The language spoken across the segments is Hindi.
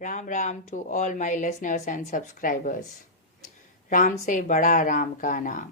Ram Ram to all my listeners and subscribers. Ram से बड़ा राम का नाम।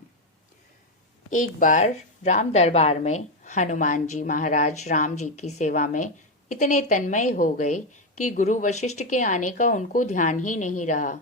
एक बार राम दरबार में हनुमान जी महाराज राम जी की सेवा में इतने तन्मय हो गए कि गुरु वशिष्ठ के आने का उनको ध्यान ही नहीं रहा।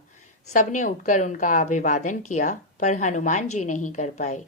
सबने उठकर उनका अभिवादन किया, पर हनुमान जी नहीं कर पाए।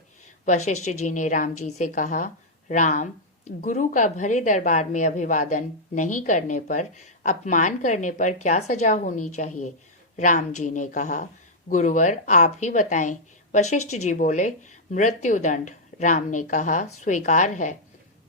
वशिष्ठ जी ने राम जी से कहा, राम, गुरु का भरे दरबार में अभिवादन नहीं करने पर, अपमान करने पर क्या सजा होनी चाहिए? राम जी ने कहा, गुरुवर आप ही बताएं। वशिष्ठ जी बोले, मृत्युदंड। राम ने कहा, स्वीकार है।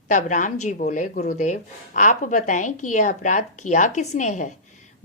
तब राम जी बोले, गुरुदेव आप बताएं कि यह अपराध किया किसने है?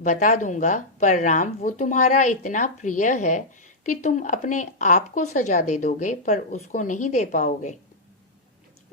बता दूंगा, पर राम वो तुम्हारा इतना प्रिय है कि तुम अपने आप को सजा दे दोगे, पर उसको नहीं दे पाओगे।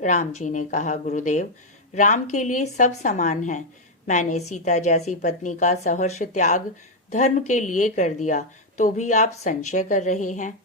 राम जी ने कहा, गुरुदेव राम के लिए सब समान हैं। मैंने सीता जैसी पत्नी का सहर्ष त्याग धर्म के लिए कर दिया, तो भी आप संशय कर रहे हैं।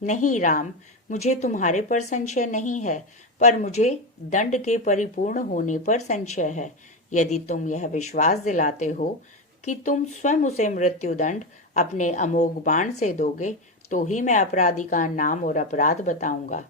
नहीं राम, मुझे तुम्हारे पर संशय नहीं है, पर मुझे दंड के परिपूर्ण होने पर संशय है। यदि तुम यह विश्वास दिलाते हो कि तुम स्वयं उसे मृत्युदंड अपने अमोघ बाण से दोगे, तो ही मैं अपराधी का नाम और अपराध बताऊंगा।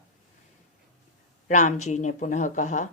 राम जी ने पुनः कहा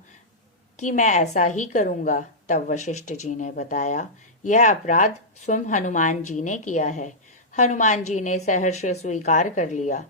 कि मैं ऐसा ही करूंगा। तब वशिष्ठ जी ने बताया, यह अपराध स्वयं हनुमान जी ने किया है। हनुमान जी ने सहर्ष स्वीकार कर लिया।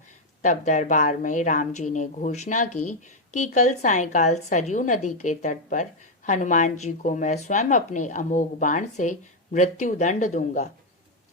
तब दरबार में राम जी ने घोषणा की कि कल सायंकाल सरयू नदी के तट पर हनुमान जी को मैं स्वयं अपने अमोघ बाण से मृत्यु दंड दूंगा।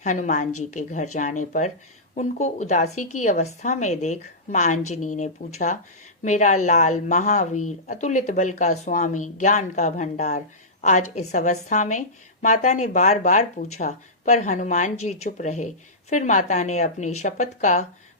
हनुमान जी के घर जाने पर उनको उदासी की अवस्था में देख मां अंजनी ने पूछा, मेरा लाल महावीर, अतुलित बल का स्वामी, ज्ञान का भंडार आज इस अवस्था में? माता ने बार बार पूछा, पर हनुमान जी चुप रहे। फिर माता ने अपनी शपथ का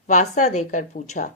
वास्ता देकर पूछा,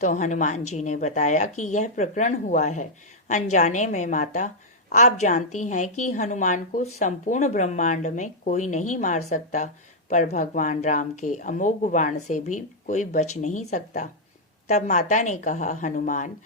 तो हनुमान जी ने बताया कि यह प्रकरण हुआ है। अनजाने में माता, आप जानती हैं कि हनुमान को संपूर्ण ब्रह्मांड में कोई नहीं मार सकता, पर भगवान राम के अमोघ बाण से भी कोई बच नहीं सकता। तब माता ने कहा, हनुमान,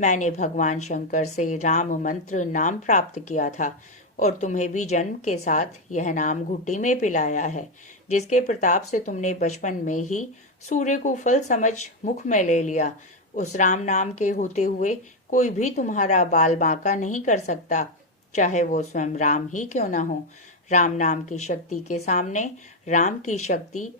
मैंने भगवान शंकर से राम मंत्र नाम प्राप्त किया था, और तुम्हें भी जन्म के साथ यह नाम घुट्टी में पिलाया है, जिसके प्रताप से तुमने बचपन में ही सूर्य को फल समझ मुख में ले लिया। उस राम नाम के होते हुए कोई भी तुम्हारा बाल बांका नहीं कर सकता, चाहे वो स्वयं राम ही क्यों न हो। राम नाम की शक्ति के सामने राम की शक्ति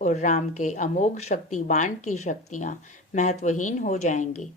और राम के अमोघ शक्ति बाण की शक्तियां महत्वहीन हो जाएंगी।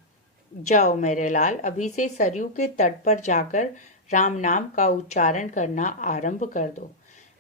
जाओ मेरे लाल, अभी से सरयू के तट पर जाकर राम नाम का उच्चारण करना आरंभ कर दो।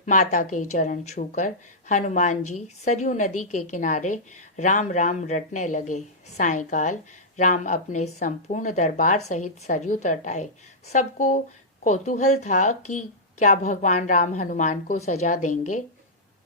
माता के चरण छूकर हनुमान जी सरयू नदी के किनारे राम राम रटने लगे। सायंकाल राम अपने संपूर्ण दरबार सहित सरयू तट आए। सबको कौतूहल था कि क्या भगवान राम हनुमान को सजा देंगे।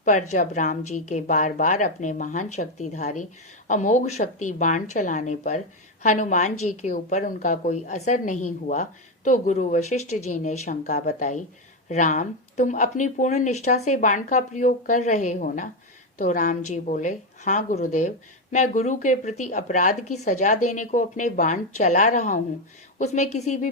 पर जब राम जी के बार बार अपने महान शक्तिधारी अमोघ शक्ति बाण चलाने पर हनुमान जी के ऊपर उनका कोई असर नहीं हुआ, तो गुरु वशिष्ठ जी ने शंका बताई, राम, तुम अपनी पूर्ण निष्ठा से बाण का प्रयोग कर रहे हो ना? तो राम जी बोले, हाँ गुरुदेव, मैं गुरु के प्रति अपराध की सजा देने को अपने बाण चला रहा हूँ। उसमें किसी भी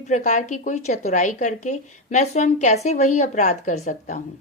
प्रकार की कोई चतुराई करके मैं स्वयं कैसे वही अपराध कर सकता हूँ?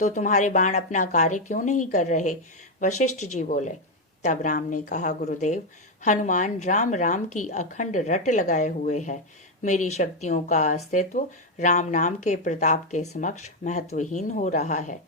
तो तुम्हारे बाण अपना कार्य क्यों नहीं कर रहे? वशिष्ठ जी बोले। तब राम ने कहा, गुरुदेव, हनुमान राम राम की अखंड रट लगाए हुए है। मेरी शक्तियों का अस्तित्व राम नाम के प्रताप के समक्ष महत्वहीन हो रहा है।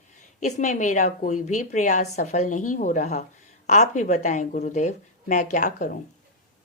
इसमें मेरा कोई भी प्रयास सफल नहीं हो रहा। आप ही बताएं गुरुदेव, मैं क्या करूं?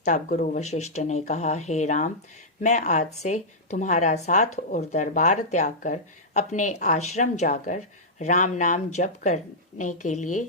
तब गुरु वशिष्ठ ने कहा, हे राम, मैं आज से तुम्हारा साथ और दरबार त्याग कर अपने आश्रम जाकर राम नाम जप करने के लिए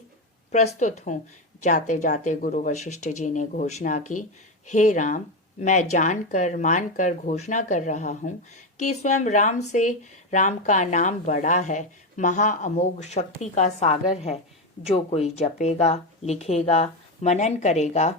प्रस्तुत हूँ। जाते जाते गुरु वशिष्ठ जी ने घोषणा की, हे राम, मैं जानकर मानकर घोषणा कर रहा हूँ कि स्वयं राम से राम का नाम बड़ा है, महा अमोघ शक्ति का सागर है। जो कोई जपेगा, लिखेगा, मनन करेगा,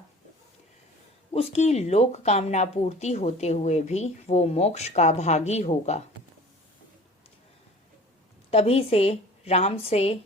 उसकी लोक कामना पूर्ति होते हुए भी वो मोक्ष का भागी होगा। तभी से राम से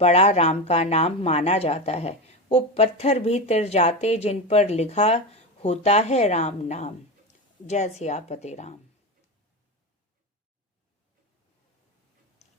बड़ा राम का नाम माना जाता है। वो पत्थर भी तिर जाते जिन पर लिखा होता है राम नाम। जय सियापति राम।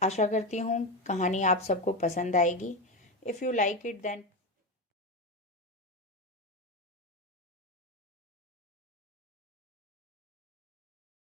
आशा करती हूँ कहानी आप सबको पसंद आएगी। If you like it then